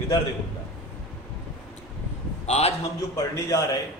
इधर देखो बेटा, आज हम जो पढ़ने जा रहे हैं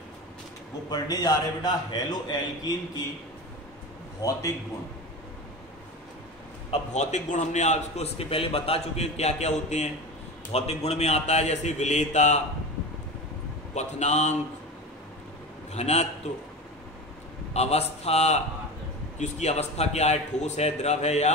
वो पढ़ने जा रहे हैं बेटा हेलो एल्कीन की भौतिक गुण। अब भौतिक गुण हमने आपको इसके पहले बता चुके हैं क्या क्या होते हैं। भौतिक गुण में आता है जैसे विलेयता, क्वथनांक, घनत्व, अवस्था कि उसकी अवस्था क्या है, ठोस है, द्रव है या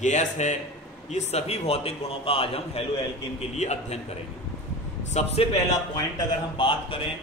गैस है। ये सभी भौतिक गुणों का आज हम हेलो एल्कीन के लिए अध्ययन करेंगे। सबसे पहला पॉइंट अगर हम बात करें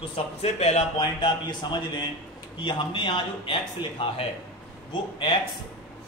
तो सबसे पहला पॉइंट आप ये समझ लें कि हमने यहाँ जो X लिखा है वो X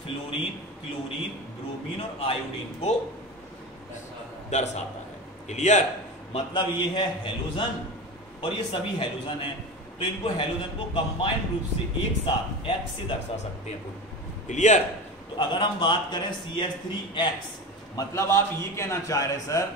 फ्लोरीन, क्लोरीन, ब्रोमीन और आयोडीन को दर्शाता है। क्लियर? मतलब ये है हेलोजन और ये सभी हेलोजन है, तो इनको हेलोजन को कंबाइंड रूप से एक साथ X से दर्शा सकते हैं। क्लियर? तो अगर हम बात करें CH3X, मतलब आप ये कहना चाह रहे सर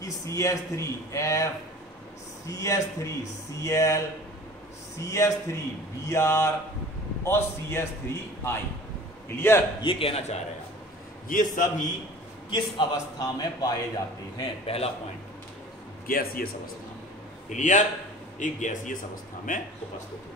कि CH3F, CH3Cl, CH3Br और CH3I। क्लियर? ये कहना चाह रहे हैं ये सभी किस अवस्था में पाए जाते हैं? पहला पॉइंट, गैसीय अवस्था में। क्लियर? एक गैसीय अवस्था में उपस्थित है।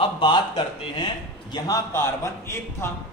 अब बात करते हैं, यहां कार्बन एक था,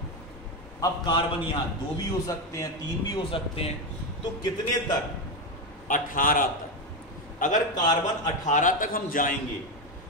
अब कार्बन यहां 2 भी हो सकते हैं, 3 भी हो सकते हैं, तो कितने तक? 18 तक। अगर कार्बन 18 तक हम जाएंगे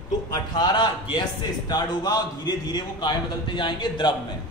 तो 18 गैस से स्टार्ट होगा और धीरे धीरे वो काय में बदलते जाएंगे? द्रव में।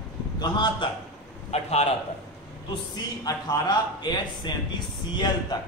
कहां तक? 18 तक। तो C18H37Cl तक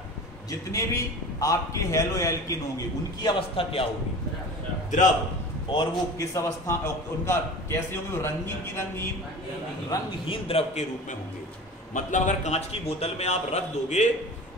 जितने भी आपके हेलो एल्कीन होंगे उनकी अवस्था क्या होगी? द्रव। और वो किस अवस्था, उनका कैसे होंगे? रंगीन की रंगहीन द्रव के रूप में होंगे। मतलब अगर कांच की बोतल में आप रख दोगे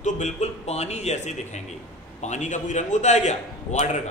तो बिल्कुल पानी जैसे दिखेंगे। पानी का कोई रंग होता है क्या? वाटर का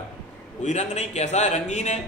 कोई रंग नहीं। कैसा है? रंगीन है।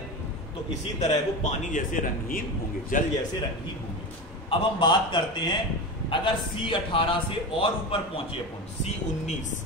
तो इसी तरह वो पानी जैसे रंगहीन होंगे, जल जैसे रंगहीन होंगे। अब हम बात करते हैं अगर C18 से और ऊपर पहुंचे अपन, C19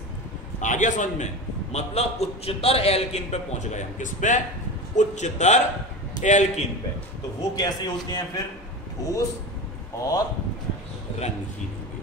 आ गया समझ में? मतलब उच्चतर एल्कीन पे पहुंच गए हम। किस पे? उच्चतर एल्कीन पे। तो वो कैसे होते हैं फिर? ठोस और रंगहीन होंगे।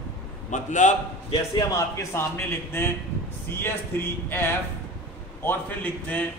मतलब जैसे हम आपके सामने लिखते हैं CH3F और फिर लिखते हैं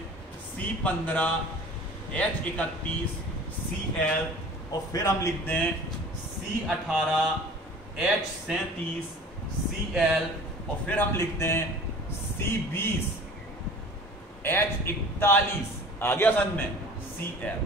C15H31Cl और फिर हम लिखते हैं C18H37Cl और फिर हम लिखते हैं C20H41। आ गया समझ में? Cl।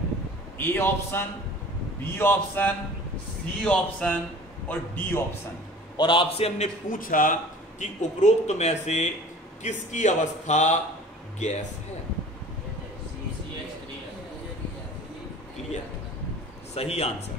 A option, b option, c option और डी ऑप्शन। और आपसे हमने पूछा कि उपरोक्त में से किसकी अवस्था गैस है? क्लियर? सही आंसर,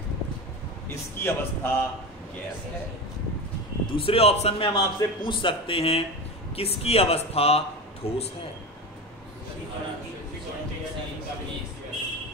इसकी अवस्था गैस है। दूसरे ऑप्शन में हम आपसे पूछ सकते हैं किसकी अवस्था ठोस है?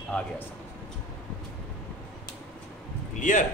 आ गया समझ? क्लियर?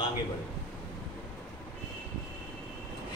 आगे बढ़े।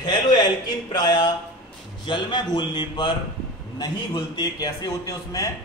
हेलो एल्कीन प्राय जल में घुलने पर नहीं घुलते। कैसे होते हैं? उसमें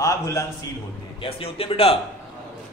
अघुलनशील होते हैं। कैसे होते हैं बेटा?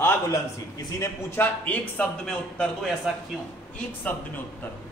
अघुलनशील। किसी ने पूछा एक शब्द में उत्तर दो, ऐसा क्यों? एक शब्द में उत्तर दो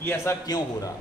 कि ऐसा क्यों हो रहा।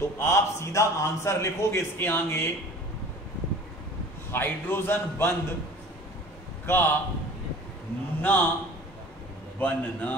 तो आप सीधा आंसर लिखोगे इसके आगे, हाइड्रोजन बंध का ना बनना।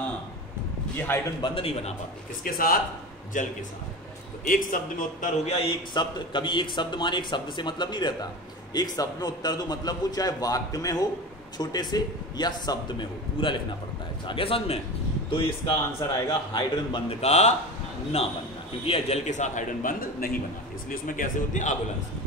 ये हाइड्रोजन बंध नहीं बना पाते। किसके साथ? जल के साथ। तो एक शब्द में उत्तर हो गया। एक शब्द, कभी एक शब्द माने एक शब्द से मतलब नहीं रहता। एक शब्द में उत्तर दो मतलब वो चाहे वाक्य में हो छोटे से या शब्द में हो, पूरा लिखना पड़ता है। आगे समझ में? तो इसका आंसर आएगा हाइड्रोजन बंध का ना बनना, क्योंकि यह जल के साथ हाइड्रोजन बंध नहीं बनाते, इसलिए उसमें कैसे होती है? अघुलनशील।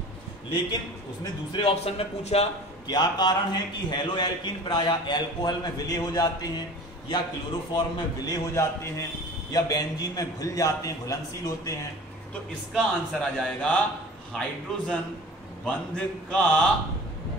लेकिन उसने दूसरे ऑप्शन में पूछा क्या कारण है कि हेलो एल्कीन प्राय एल्कोहल में विलय हो जाते हैं या क्लोरोफॉर्म में विलय हो जाते हैं या बेंजीन में घुल जाते हैं, घुलनशील होते हैं। तो इसका आंसर आ जाएगा हाइड्रोजन बंध का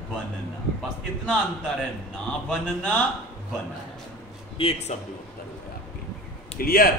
बनना। बस इतना अंतर है, ना बनना, बनना। एक शब्द उत्तर होगा आपके। क्लियर?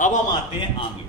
अब हम आते हैं आगे।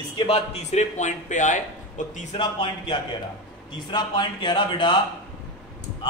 इसके बाद तीसरे पॉइंट पे आए और तीसरा पॉइंट क्या कह रहा? तीसरा पॉइंट कह रहा बेटा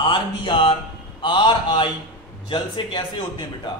RBr, RI जल से कैसे होते हैं बेटा?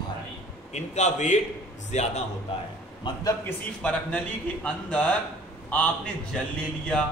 भारी। इनका वेट ज्यादा होता है। मतलब किसी परख नली के अंदर आपने जल ले लिया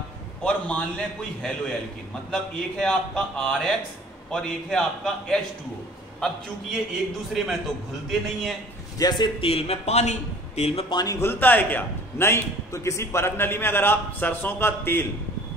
और मान लें कोई हेलो एल्कीन, मतलब एक है आपका RX और एक है आपका H2O। अब चूंकि ये एक दूसरे में तो घुलते नहीं है, जैसे तेल में पानी घुलता है क्या? नहीं। तो किसी परख नली में अगर आप सरसों का तेल,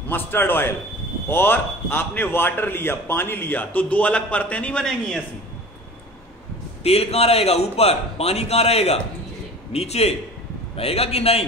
मस्टर्ड ऑयल और आपने वाटर लिया, पानी लिया, तो दो अलग परतें नहीं बनेंगी ऐसी। तेल कहां रहेगा? ऊपर। पानी कहां रहेगा? नीचे रहेगा कि नहीं?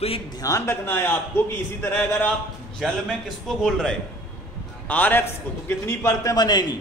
तो ये ध्यान रखना है आपको कि इसी तरह अगर आप जल में किसको घोल रहे? RX को, तो कितनी परतें बनेंगी?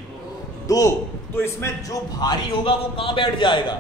2। तो इसमें जो भारी होगा वो कहां बैठ जाएगा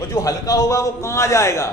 और जो हल्का होगा वो कहां आ जाएगा?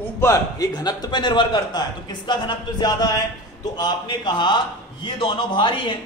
ऊपर। ये घनत्व पे निर्भर करता है। तो किसका घनत्व ज्यादा है? तो आपने कहा ये दोनों भारी हैं,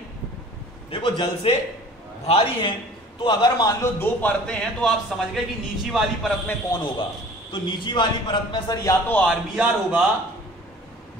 देखो जल से भारी हैं। तो अगर मान लो 2 परतें हैं तो आप समझ गए कि नीची वाली परत में कौन होगा? तो नीची वाली परत में सर या तो RBr होगा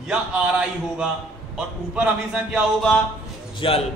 या RI होगा और ऊपर हमेशा क्या होगा? जल।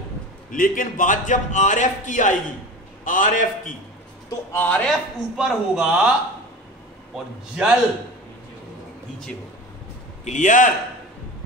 लेकिन बात जब RF की आएगी, RF की, तो RF ऊपर होगा और जल नीचे होगा। क्लियर?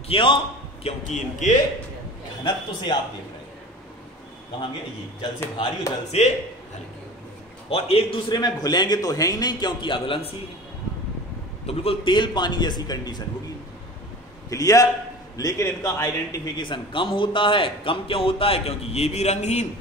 क्यों? क्योंकि इनके घनत्व से आप देख रहे हैं कहांगे ये जल से भारी और जल से हल्के, और एक दूसरे में घुलेंगे तो है ही नहीं क्योंकि अघुलनशील है। तो बिल्कुल तेल पानी जैसी कंडीशन होगी। क्लियर? लेकिन इनका आइडेंटिफिकेशन कम होता है। कम क्यों होता है? क्योंकि ये भी रंगहीन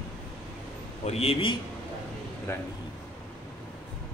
और ये भी रंगहीन।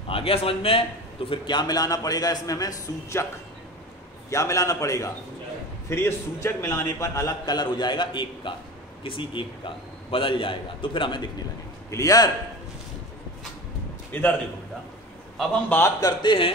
आ गया समझ में? तो फिर क्या मिलाना पड़ेगा इसमें? हमें सूचक। क्या मिलाना पड़ेगा? फिर ये सूचक मिलाने पर अलग कलर हो जाएगा, एक का, किसी एक का बदल जाएगा, तो फिर हमें दिखने लगेगा। क्लियर? इधर देखो बेटा, अब हम बात करते हैं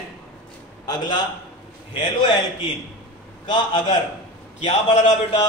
अगला हेलो एल्कीन का। अगर क्या बढ़ रहा बेटा?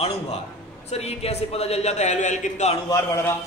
अणुभार। सर ये कैसे पता चल जाता है हेलो एल्कीन का अणुभार बढ़ रहा?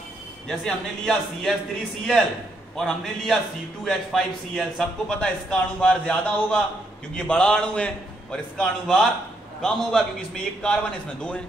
जैसे हमने लिया CH3Cl और हमने लिया C2H5Cl, सबको पता है इसका अणुभार ज्यादा होगा क्योंकि ये बड़ा अणु है, और इसका अणुभार कम होगा क्योंकि इसमें 1 कार्बन है, इसमें 2 है,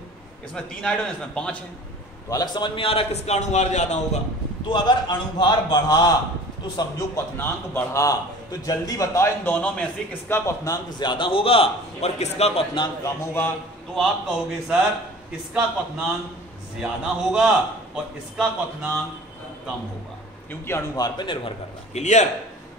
इसमें 3 हाइड्रोजन, इसमें 5 है। तो अलग समझ में आ रहा है किसका अणुभार ज्यादा होगा। तो अगर अणुभार बढ़ा तो समझो क्वथनांक बढ़ा। तो जल्दी बताओ इन दोनों में से किसका क्वथनांक ज्यादा होगा और किसका क्वथनांक कम होगा? तो आप कहोगे सर इसका क्वथनांक ज्यादा होगा और इसका क्वथनांक कम होगा, क्योंकि अणुभार पर निर्भर कर रहा। क्लियर?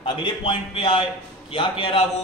अगले पॉइंट पे आए, क्या कह रहा वो?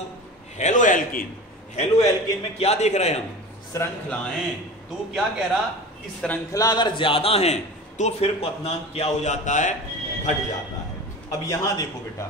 Hello alkene. हेलो एल्कीन में क्या देख रहे हैं हम? श्रृंखलाएं। तो वो क्या कह रहा कि श्रृंखला अगर ज्यादा है तो फिर क्वथनांक क्या हो जाता है? घट जाता है। अब यहां देखो बेटा,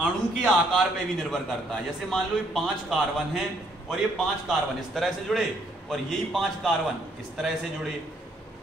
अणु के आकार पे भी निर्भर करता है। जैसे मान लो ये 5 कार्बन है और ये 5 कार्बन इस तरह से जुड़े और यही 5 कार्बन इस तरह से जुड़े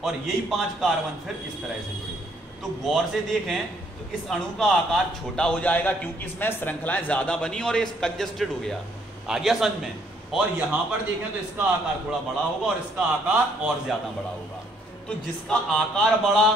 और यही 5 कार्बन फिर इस तरह से जुड़े। तो गौर से देखें तो इस अणु का आकार छोटा हो जाएगा क्योंकि इसमें श्रृंखलाएं ज्यादा बनी और ये कंजेस्टेड हो गया। आ गया समझ में? और यहां पर देखें तो इसका आकार थोड़ा बड़ा होगा और इसका आकार और ज्यादा बड़ा होगा। तो जिसका आकार बड़ा,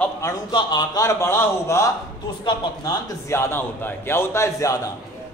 अब अणु का आकार बड़ा होगा तो उसका क्वथनांक ज्यादा होता है। क्या होता है? ज्यादा।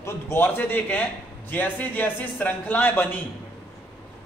तो गौर से देखें, जैसे जैसे श्रृंखलाएं बनी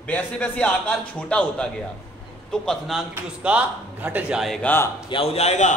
वैसे वैसे आकार छोटा होता गया तो क्वथनांक भी उसका घट जाएगा। क्या हो जाएगा?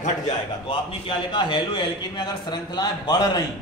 घट जाएगा। तो आपने क्या लिखा? हेलो एल्कीन में अगर श्रृंखलाएं बढ़ रही,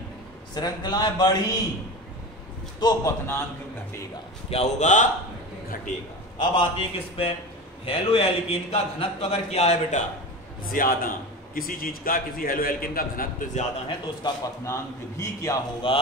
श्रृंखलाएं बढ़ी तो क्वथनांक घटेगा। क्या होगा? घटेगा। अब आते हैं किस पे? हेलो एल्कीन का घनत्व अगर क्या है बेटा? ज्यादा। किसी चीज का, किसी हेलो एल्कीन का घनत्व ज्यादा है तो उसका क्वथनांक भी क्या होगा?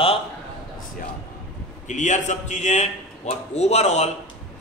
ज्यादा। क्लियर सब चीजें? और ओवरऑल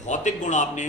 भौतिक गुण आपने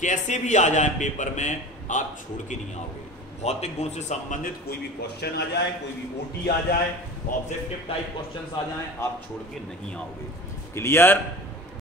कैसे भी आ जाए पेपर में आप छोड़ के नहीं आओगे। भौतिक गुण से संबंधित कोई भी क्वेश्चन आ जाए, कोई भी ओटी आ जाए, ऑब्जेक्टिव टाइप क्वेश्चंस आ जाए, आप छोड़ के नहीं आओगे। क्लियर?